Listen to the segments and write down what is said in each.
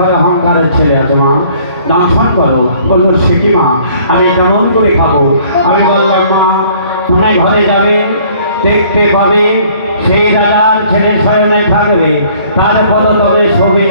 ঘরে অহংকারের ছেলে আছে মা, দংশন করো। বললো সে কি মা, আমি কেমন করে খাবো? আমি বললাম মা, তুমি ঘরে যাবে, দেখতে পাবে সেই রাজার ছেলে শয়নে থাকবে, তার পদতলে শোবে।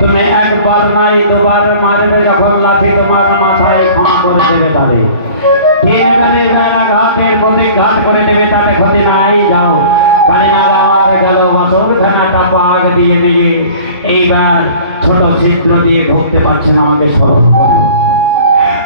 তুমি একবার নাই দুবার মারবে, যখন লাঠি তোমার মাথায় ক্ষমা করে দেবে তাদের। তিনবারে যারা ঘাটের প্রতি ঘাট করে নেবে, তাতে ক্ষতি নাই। যাও। কালিনাগ আমার গেল বাসরখানাটা পাক দিয়ে নিয়ে, এইবার ছোট ছিদ্র দিয়ে ঢুকতে পারছেন, আমাকে স্মরণ করে।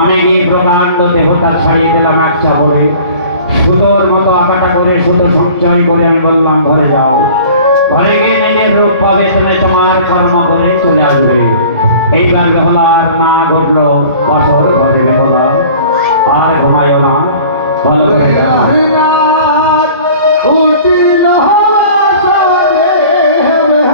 আমি গিয়ে প্রকাণ্ড দেহটা ছাড়িয়ে দিলাম এক চাপড়ে, সুতোর মতো আঁকাটা করে সুতো সঞ্চয় করে আমি বললাম ঘরে যাও। ঘরে গিয়ে নিজের রূপ পাবে, তুমি তোমার কর্ম করে চলে আসবে। এইবার বেহলার না ঘটলো বছর ঘরে বেহলা, আর ঘুমাইও না, ভালো করে যাও।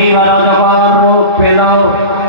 এইবার অজগর রূপ পেল।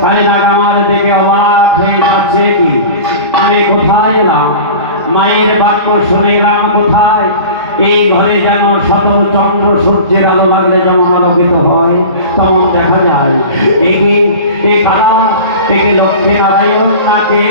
কালিনাগ আমার দিকে অবাক হয়ে যাচ্ছে, কি আমি কোথায় এলাম? মায়ের বাক্য শুনে এলাম কোথায়? এই ঘরে যেন শত চন্দ্র সূর্যের আলো লাগলে যেমন আলোকিত হয় তেমন দেখা যায়। এই কারা, একে লক্ষ্মী নারায়ণ নাকে।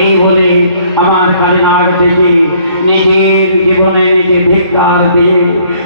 এই বলে আমার কালিনাগ থেকে নিজের জীবনে নিজে ধিক্কার দিয়ে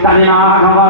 কালিনাগ আমার